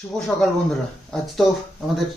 শুভ সকাল বন্ধুরা। আজ তো আমাদের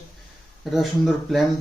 একটা সুন্দর প্ল্যান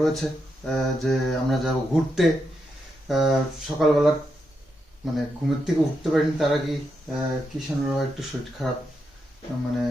রয়েছে যে আমরা যাব ঘুরতে। সকালবেলা মানে ঘুমের থেকে উঠতে পারিনি, তার আগে কিষানেরও একটু শরীর খারাপ, মানে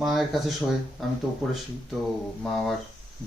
মায়ের কাছে শোয়, আমি তো উপরে শুই, তো মা আবার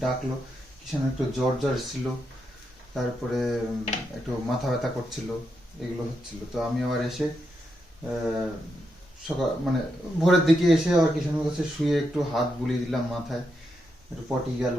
ডাকলো। কিষানের একটু জ্বর এসেছিল, তারপরে একটু মাথা ব্যথা করছিল, এগুলো হচ্ছিল। তো আমি আবার এসে সকাল মানে ভোরের দিকে এসে আবার কিষানের কাছে শুয়ে একটু হাত বুলিয়ে দিলাম মাথায়, একটু পটি গেল,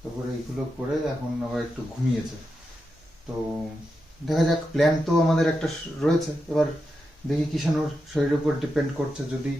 তারপরে এইগুলো করে এখন আবার একটু ঘুমিয়েছে। তো দেখা যাক, প্ল্যান তো আমাদের একটা রয়েছে, এবার দেখি কিষানোর শরীরের উপর ডিপেন্ড করছে। যদি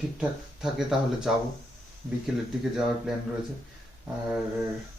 ঠিকঠাক থাকে তাহলে যাব, বিকেলের দিকে যাওয়ার প্ল্যান রয়েছে। আর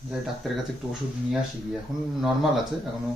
যাই ডাক্তারের কাছে একটু ওষুধ নিয়ে আসি, এখন নর্মাল আছে, এখনো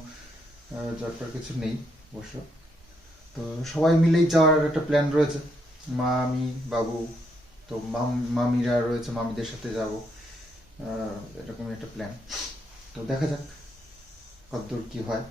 জ্বরটার কিছু নেই অবশ্য। তো সবাই মিলেই যাওয়ার একটা প্ল্যান রয়েছে, মা, আমি, বাবু, তো মামিরা রয়েছে, মামিদের সাথে যাব, এরকম একটা প্ল্যান। তো দেখা যাক কতদূর কি হয়।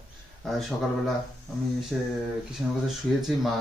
আর সকালবেলা আমি এসে কিষানের কাছে শুয়েছি, মা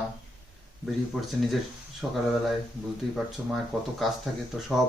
বেরিয়ে পড়ছে নিজের সকালবেলায়। বুঝতেই পারছো মায়ের কত কাজ থাকে, তো সব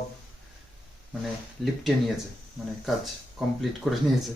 মানে লিপটে নিয়েছে, মানে কাজ কমপ্লিট করে নিয়েছে।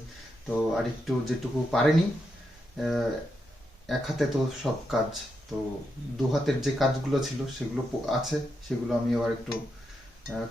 তো আর একটু যেটুকু পারেনি, এক হাতে তো সব কাজ, তো দু হাতের যে কাজগুলো ছিল সেগুলো আছে, সেগুলো আমি আবার একটু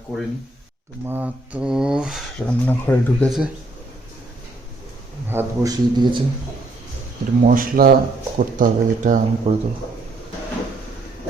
করে নিই। তো মা তো রান্নাঘরে ঢুকেছে, ভাত বসিয়ে দিয়েছে, এটা মশলা করতে হবে, এটা আমি করে দেবো।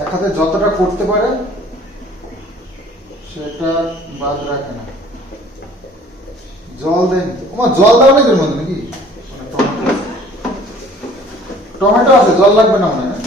এক হাতে যতটা করতে পারে সেটা বাদ রাখে না। জল দেন, তোমার জল দাও নাকি এর মধ্যে নাকি? টমেটো আছে, জল লাগবে না মনে হয়।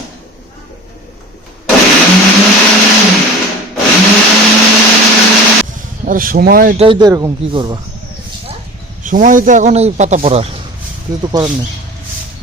আরে সময়টাই তো এরকম, কি করবা, সময় তো এখন এই পাতা পড়ার, কিছু তো করার নেই।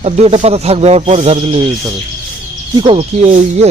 আর দু একটা পাতা থাকবে, আবার পরে ঝাড় দিলে দিতে হবে। কি করবো, কি ইয়ে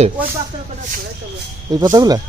এই পাতাগুলা?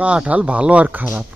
কাঁঠাল ভালো আর খারাপ,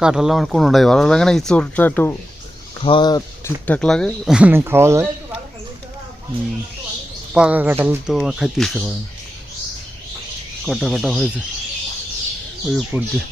কাঁঠাল আমার কোনোটাই ভালো লাগে না। ইঁচড়টা একটু খাওয়া ঠিকঠাক লাগে, মানে খাওয়া যায়। পাকা কাঁঠাল তো খাইতে ইচ্ছে করে না, কটা কটা হয়েছে ওই উপর দিয়ে।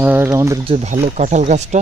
আর আমাদের যে ভালো কাঁঠাল গাছটা,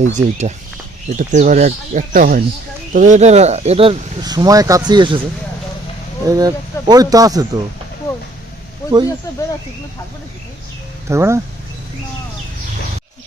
এই যে এটাতে এবার একটা হয়নি, তবে এটার সময় কাছেই এসেছে। ওই তো আছে তো, থাকবে না?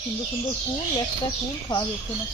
সুন্দর সুন্দর ফুল, একটা ফুল খাওয়া যাচ্ছে না।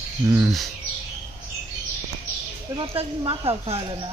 এবার তো একদিন মাথাও খাওয়া যায় না।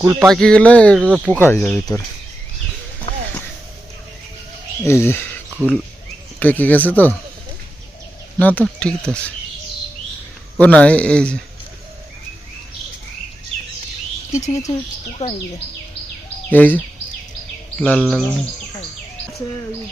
কুল পাকি গেলে এটা পোকা হয়ে যাবে ভিতরে। এই যে কুল পেকে গেছে তো, না তো ঠিক তো আছে। ও না, এই যে কিছু কিছু পোকা হয়ে যায়, এই যে লাল লাল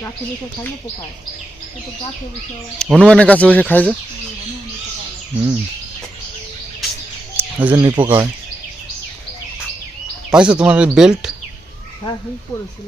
গাছে বসে খাইলে পোকা হয়। হনুমানের কাছে বসে খাই যে, ওই জন্যই পোকা হয়। পাইছো তোমার বেল্ট? হ্যাঁ পড়েছিল।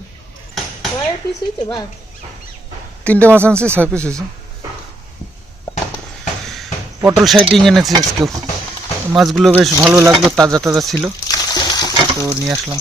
3টে মাছ আনছি, 6 পিস হয়েছে। পটল সাইটিং এনেছি আজকেও, মাছগুলো বেশ ভালো লাগলো, তাজা তাজা ছিল, তো নিয়ে আসলাম।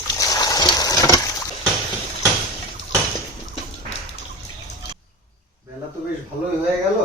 বেলা তো বেশ ভালোই হয়ে গেল,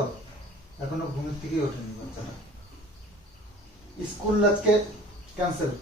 এখনো ঘুমের থেকেই ওঠেনি বাচ্চারা। স্কুল আজকে ক্যান্সেল,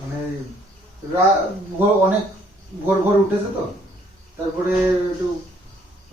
মানে অনেক ভোর উঠেছে তো, তারপরে একটু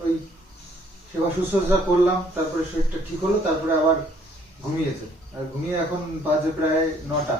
ওই সেবা শুশ্রূষা করলাম, তারপরে শরীরটা ঠিক হলো, তারপরে আবার ঘুমিয়েছে। আর ঘুমিয়ে এখন বাজে প্রায় 9টা,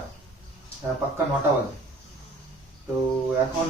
পাক্কা 9টা বাজে, তো এখন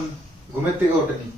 ঘুমের থেকে ওঠেনি।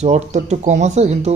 জ্বর তো একটু কম আছে, কিন্তু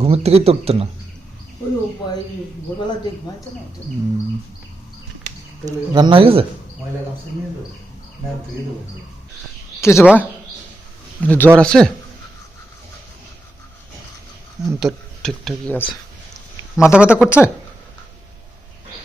ঘুমের থেকেই তো উঠতে না। রান্না হয়ে গেছে? কিছু বা জ্বর আছে তো ঠিকঠাকই আছে। মাথা ব্যথা করছে?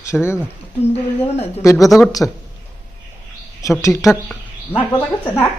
সেরে গেছে? তুমি বলে যাবে না পেট ব্যথা করছে? সব ঠিকঠাক? নাক ব্যথা করছে নাক?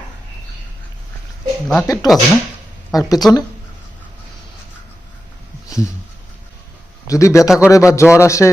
নাক একটু আছে না? আর পেছনে? যদি ব্যথা করে বা জ্বর আসে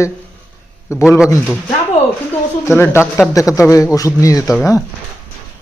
বলবা কিন্তু। যাবো কিন্তু ওষুধ তাহলে ডাক্তার দেখাতে হবে, ওষুধ নিয়ে যেতে হবে। হ্যাঁ,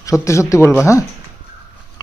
সত্যি সত্যি বলবা। হ্যাঁ,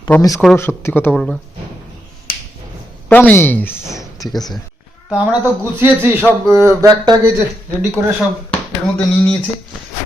প্রমিস করো, সত্যি কথা বলবা। প্রমিস। ঠিক আছে। তা আমরা তো গুছিয়েছি সব, ব্যাগটাকে যে রেডি করে সব এর মধ্যে নিয়ে নিয়েছি,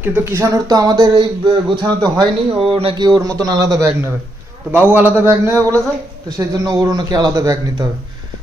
কিন্তু কিষানুর তো আমাদের এই গোছানোতে হয়নি। ও নাকি ওর মতন আলাদা ব্যাগ নেবে, তো বাবু আলাদা ব্যাগ নেবে বলেছে, তো সেই জন্য ওরও নাকি আলাদা ব্যাগ নিতে হবে।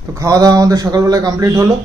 তো খাওয়া দাওয়া আমাদের সকালবেলায় কমপ্লিট হলো।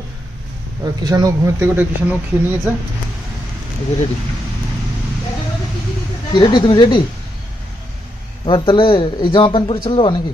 কিষানু ঘুমের থেকে উঠে কিষানু খেয়ে নিয়েছে। এই যে রেডি। কি রেডি? তুমি রেডি? এবার তাহলে এই জামা প্যান্ট পরে চলে যাবো নাকি?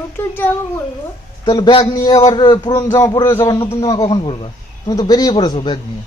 নতুন জামা পরবো। তাহলে ব্যাগ নিয়ে আবার পুরনো জামা পরে আবার নতুন জামা কখন পরবা? তুমি তো বেরিয়ে পড়েছো ব্যাগ নিয়ে।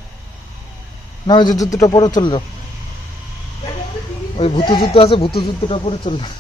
না ওই যে জুতোটা পরে চলে যাও, ওই ভুতু জুতো আছে, ভুতু জুতোটা পরে চলে যাও।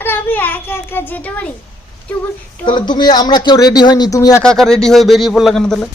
আরে আমি একা একা যেতে পারি? তাহলে তুমি, আমরা কেউ রেডি হয়নি, তুমি একা একা রেডি হয়ে বেরিয়ে পড়লা কেন তাহলে?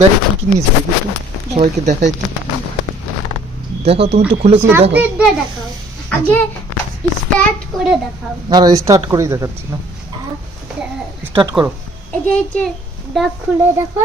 ব্যাগে কি কি নিয়েছো দেখি একটু, সবাইকে দেখাই তো। দেখো তুমি একটু খুলে খুলে দেখো। সামনে দিয়ে দেখাও, আগে স্টার্ট করে দেখাও। আর স্টার্ট করেই দেখাচ্ছি না, স্টার্ট করো। এই যে ডাক খুলে দেখো,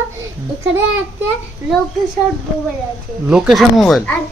এখানে একটা লোকেশন মোবাইল আছে। Location mobile? আর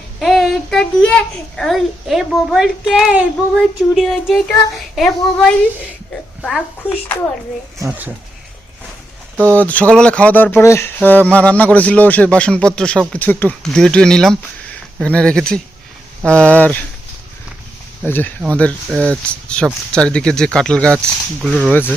এটা দিয়ে ওই এই মোবাইল চুরি হয়ে যায়, তো এই মোবাইল খুঁজতে পারবে। আচ্ছা। তো সকালবেলা খাওয়া দাওয়ার পরে মা রান্না করেছিল, সেই বাসনপত্র সব কিছু একটু ধুয়ে টুয়ে নিলাম, এখানে রেখেছি। আর এই যে আমাদের সব চারিদিকে যে কাঁঠাল গাছগুলো রয়েছে,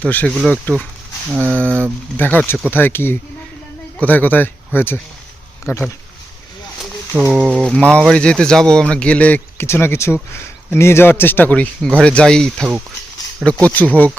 তো সেগুলো একটু দেখা হচ্ছে কোথায় কি, কোথায় কোথায় হয়েছে কাঁঠাল। তো মামা বাড়ি যেতে যাবো, আমরা গেলে কিছু না কিছু নিয়ে যাওয়ার চেষ্টা করি, ঘরে যাই থাকুক, এটা কচু হোক,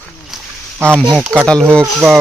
আম হোক, কাঁঠাল হোক, বা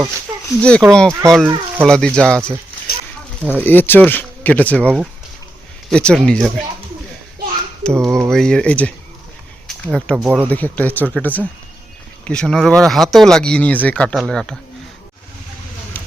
যে কোনো ফলাদি যা আছে। এঁচড় কেটেছে বাবু, এঁচড় নিয়ে যাবে। তো এই যে একটা বড় দেখে একটা এঁচড় কেটেছে। কিষানুর এবার হাতেও লাগিয়ে নিয়েছে কাঁঠালের আটা।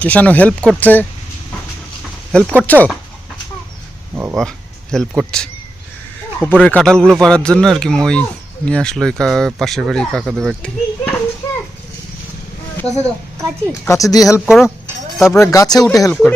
কিষানু হেল্প করছে, হেল্প করছো বাবা, হেল্প করছে। উপরের কাঁঠালগুলো পাড়ার জন্য আর কি মই নিয়ে আসলো এই পাশের বাড়ি কাকাদের বাড়ি থেকে। কাছে দিয়ে হেল্প করো, তারপরে গাছে উঠে হেল্প করো।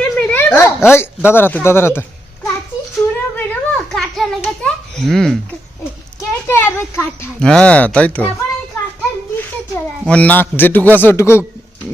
এই দাদার হাতে, দাদার হাতে। হ্যাঁ তাই তো, আমার নাক যেটুকু আছে ওটুকু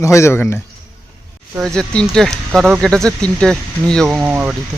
হয়ে যাবে এখানে। তো এই যে 3টে কাঁঠাল কেটেছে, 3টে নিয়ে যাবো মামা বাড়িতে।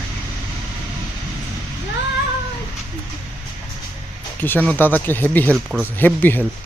কিষানু দাদাকে হেভি হেল্প করেছে, হেভি হেল্প।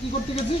কি করতে গেছি?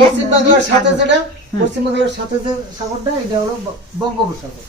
পশ্চিমবাংলার সাথে যেটা, পশ্চিমবাংলার সাথে যে সাগরটা, এটা হলো বঙ্গোপসাগর।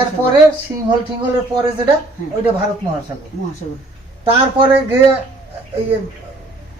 এর পরে সিংহলের পরে যেটা, ওইটা ভারত মহাসাগর। তারপরে গিয়ে এই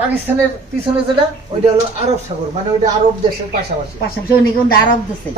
পাকিস্তানের পিছনে যেটা, ওইটা হলো আরব সাগর, মানে ওইটা আরব দেশের পাশাপাশি।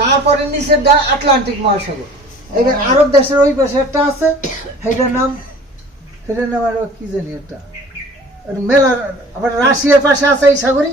তারপরে নিচের আটলান্টিক মহাসাগর। এবার আরব দেশের ওই পাশে একটা আছে, সেটার নাম আর কি জানি একটা মেলা। আবার রাশিয়ার পাশে আছে এই সাগরই,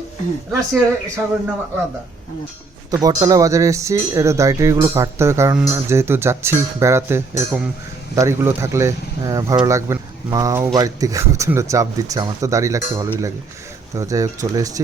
রাশিয়ার সাগরের নাম আলাদা। তো বটতলা বাজারে এসেছি, এটা দাড়িটাড়িগুলো কাটতে হবে, কারণ যেহেতু যাচ্ছি বেড়াতে, এরকম দাড়িগুলো থাকলে ভালো লাগবে না। মাও বাড়ির থেকে প্রচণ্ড চাপ দিচ্ছে, আমার তো দাড়ি লাগতে ভালোই লাগে। তো যাই হোক চলে এসেছি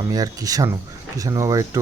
আমি আর কিষানু আবার একটু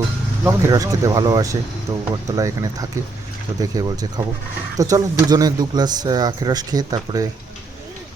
আখের রস খেতে ভালোবাসে, তো বটতলা এখানে থাকে, তো দেখে বলছে খাবো। তো চলো দুজনে 2 গ্লাস আখের রস খেয়ে তারপরে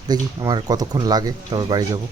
দেখি আমার কতক্ষণ লাগে, তবে বাড়ি যাব।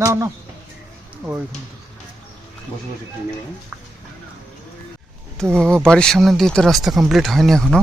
না না ওইখানে তো বাড়ির সামনে দিয়ে তো রাস্তা কমপ্লিট হয়নি এখনও,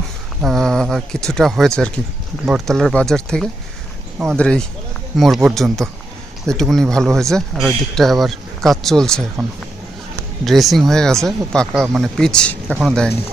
কিছুটা হয়েছে আর কি। বটতলার বাজার থেকে আমাদের এই মোড় পর্যন্ত এটুকুনি ভালো হয়েছে, আর ওই দিকটায় আবার কাজ চলছে এখন, ড্রেসিং হয়ে গেছে, পাকা মানে পিচ এখনো দেয়নি।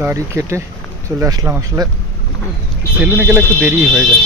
দাড়ি কেটে চলে আসলাম, আসলে সেলুনে গেলে একটু দেরি হয়ে যায়।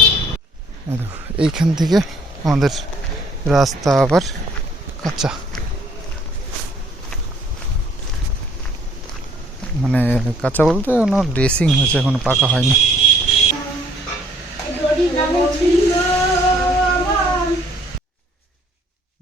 এই দেখো, এইখান থেকে আমাদের রাস্তা আবার কাঁচা, মানে কাঁচা বলতে কোনো ড্রেসিং হয়েছে, এখনো পাকা হয়নি।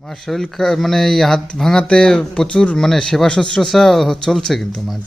মার শরীর মানে এই হাত ভাঙাতে প্রচুর মানে সেবা শুশ্রূষা চলছে, কিন্তু মার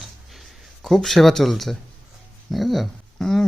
খুব সেবা চলছে, ঠিক আছে?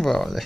বাবা রে।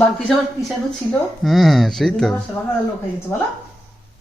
বাকি সবার কিষাণু ছিল, হ্যাঁ সেই তো। আমার সেবা করার লোক হয়ে গেছে বলো।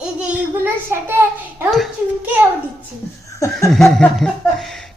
এই যে এইগুলোর সাথে এও চুমকেও দিচ্ছি।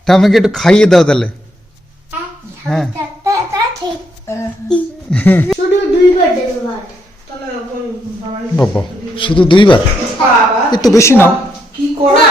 তা আমাকে একটু খাইয়ে দাও তাহলে। হ্যাঁ। তা ঠিক। শুধু 2 বার দেবো ভাত। তাহলে ওই বাবাই বাবা শুধু 2 বার? বাবা একটু বেশি নাও। কি করা?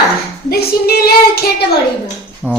বেশি নিলে খেতে পারি না। ও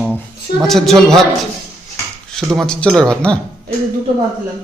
মাছের ঝোল ভাত, শুধু মাছের ঝোলের ভাত না? এই যে 2টো ভাত দিলাম।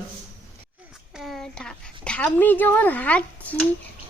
ঠাম্মি যখন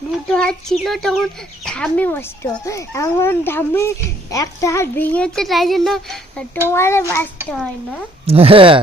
দুটো হাত ছিল তখন ঠাম্মি বাঁচত, এখন ঠাম্মি একটা হাত ভেঙেছে, তাই জন্য তোমারে বাঁচতে হয় না। হ্যাঁ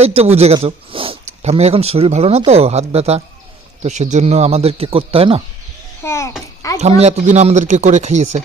এই তো বুঝে গেছো, ঠাম্মি এখন শরীর ভালো না তো, হাত ব্যথা, তো সেজন্য আমাদেরকে করতে হয় না। হ্যাঁ, আর ঠাম্মি এতদিন আমাদেরকে করে খাইয়েছে,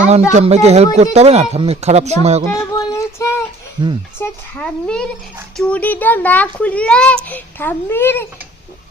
এখন ঠাম্মিকে হেল্প করতে হবে না, ঠাম্মির খারাপ সময় এখন। ডক্টর বলেছে হুম সে ঠাম্মির চুড়িটা না খুললে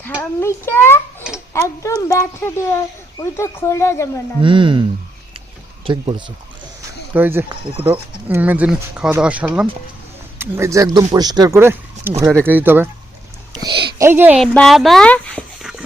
ঠাম্মিকে একদম ব্যথা দিয়ে ওইটা খোলা যাবে না। ঠিক বলেছো। তো এই যে একটু মেদিন খাওয়া দাওয়া সারলাম, এই যে একদম পরিষ্কার করে ঘরে রেখে দিতে হবে। এই যে বাবা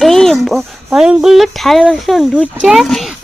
এই অনেকগুলো থালা বাসন ধুচ্ছে,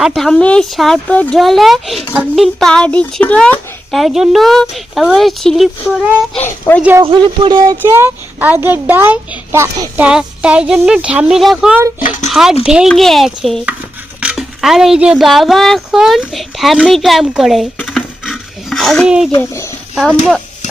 আর ঠাম্মি এই সার্পের জলে একদিন পা দিচ্ছিল, তাই জন্য তারপরে স্লিপ করে ওই যে ওখানে পড়ে আছে আগের ডায়, তাই জন্য ঠাম্মির এখন হাত ভেঙে আছে। আর এই যে বাবা এখন ঠাম্মি কাম করে। আর এই যে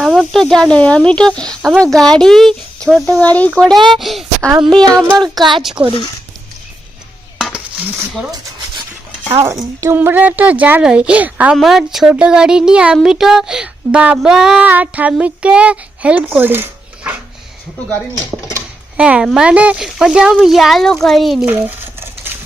আমার তো জানোই, আমি তো আমার গাড়ি ছোট গাড়ি করে আমি আমার কাজ করি। তোমরা তো জানোই আমার ছোট গাড়ি নিয়ে আমি তো বাবা আর ঠাম্মিকে হেল্প করি। ছোট গাড়ি নিয়ে? হ্যাঁ, মানে ওই যে আমি ইয়ালো গাড়ি নিয়ে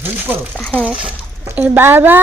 হেল্প করো? হ্যাঁ, বাবা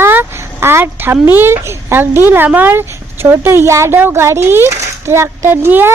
আর ঠাম্মির একদিন আমার ছোট ইয়ালো গাড়ি ট্রাক্টর দিয়ে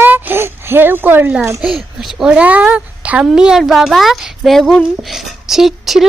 হেল্প করলাম। ওরা ঠাম্মি আর বাবা বেগুন ছিঁড়ছিল,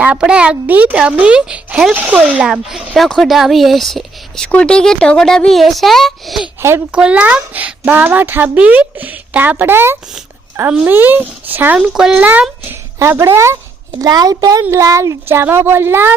তারপরে একদিন আমি হেল্প করলাম, তখন আমি এসে স্কুল থেকে তখন আমি এসে হেল্প করলাম বাবা ঠাম্মি, তারপরে আমি স্নান করলাম, তারপরে লাল প্যান্ট লাল জামা পরলাম।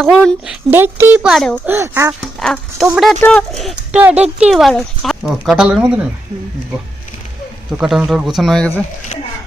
এখন দেখতেই পারো, তোমরা তো দেখতেই পারো। ও কাঁঠালের মধ্যে নেই? বাহ, তো কাঁঠালটা গোছানো হয়ে গেছে।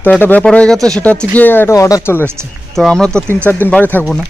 তো একটা ব্যাপার হয়ে গেছে, সেটা হচ্ছে গিয়ে একটা অর্ডার চলে এসছে। তো আমরা তো 3-4 দিন বাড়ি থাকবো না,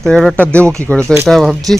তো এই অর্ডারটা দেবো কী করে? তো এটা ভাবছি,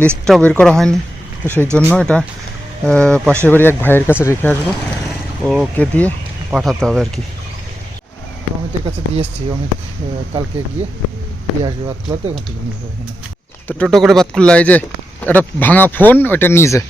লিস্টটাও বের করা হয়নি, তো সেই জন্য এটা পাশের বাড়ি এক ভাইয়ের কাছে রেখে আসবো, ওকে দিয়ে পাঠাতে হবে আর কি। তো অমিতের কাছে দিয়ে এসছি, অমিত কালকে গিয়ে দিয়ে আসবে বাতকুলাতে, ওখান থেকে নিয়ে যাবে এখানে। তো টোটো করে বাতকুল্লা, এই যে একটা ভাঙা ফোন, ওইটা নিয়েছে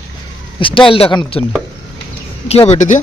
স্টাইল দেখানোর জন্য। কী হবে এটা দিয়ে?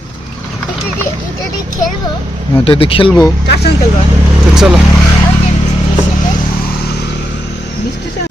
এটা দিয়ে খেলবো। হ্যাঁ, এটা দিয়ে খেলবো। কার সঙ্গে খেলবা? তো চলো। মিষ্টি চা?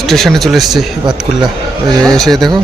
স্টেশনে চলে এসেছি বাতকুল্লা, এসে দেখো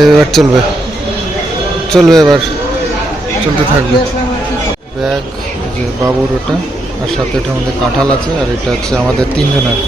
এবার চলবে এবার চলতে থাকবে। ব্যাগ যে বাবুর ওটা, আর সাথে এটার মধ্যে কাঁঠাল আছে, আর এটা হচ্ছে আমাদের 3 জনের।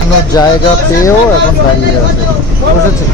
কোনো জায়গা পেয়েও এখন দাঁড়িয়ে আছে, বসেছিল,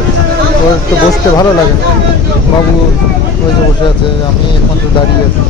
ওর একটু বসতে ভালো লাগে না, বাবু ওই যে বসে আছে, আমি একমাত্র দাঁড়িয়ে আছি,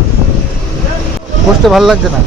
বসতে ভালো লাগছে না।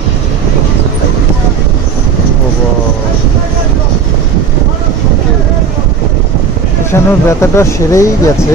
কিষাণুর ব্যথাটা সেরেই গেছে,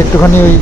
একটুখানি ওই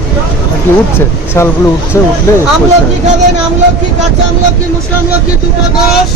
আর কি উঠছে, ছালগুলো উঠছে, উঠলে আমলকি খাবেন, আমলকি, কাঁচা আমলকি, মুসা আমলকি 2 টা 10।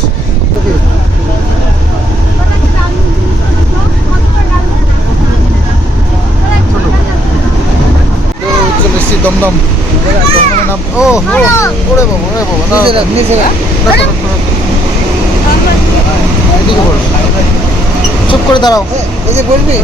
চলো তো চলে এসছি দমদম। দমদমের নাম ও ওরে বাবা না, রাখো, এদিকে বল, চুপ করে দাঁড়াও। এই যে বলবি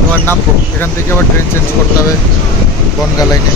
তোমার নামবো, এখান থেকে আবার ট্রেন চেঞ্জ করতে হবে বনগা লাইনে।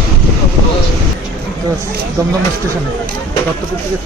তো দমদম স্টেশনে দত্তপুর থেকে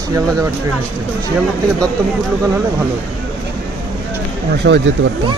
শিয়ালদা যাওয়ার ট্রেন এসছে। শিয়ালদা থেকে দত্তপুর লোকাল হলে ভালো হতো, আমরা সবাই যেতে পারতাম।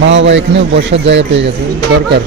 মা বাবা এখানেও বসার জায়গা পেয়ে গেছে, দরকার,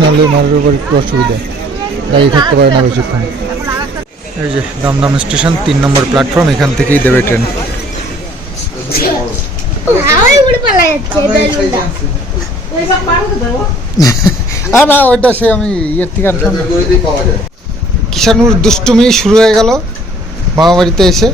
নাহলে মারের উপর একটু অসুবিধা, দাঁড়িয়ে থাকতে পারে না বেশিক্ষণ। এই যে দমদম স্টেশন 3 নম্বর প্ল্যাটফর্ম, এখান থেকেই দেবে ট্রেন। আর না ওইটা সে আমি ইয়ের থেকে আনলাম। কিষানুর দুষ্টুমি শুরু হয়ে গেল মামা বাড়িতে এসে,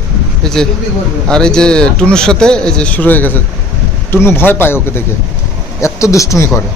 এই যে আর এই যে টুনুর সাথে এই যে শুরু হয়ে গেছে। টুনু ভয় পায় ওকে দেখে, এত দুষ্টুমি করে।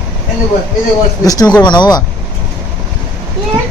দুষ্টুমি করবে না বাবা।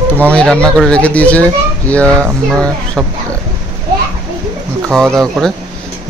তো মামি রান্না করে রেখে দিয়েছে, রিয়া আমরা সব খাওয়া দাওয়া করে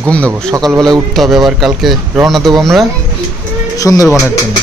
ঘুম দেবো। সকালবেলায় উঠতে হবে, আবার কালকে রওনা দেবো আমরা সুন্দরবনের জন্য।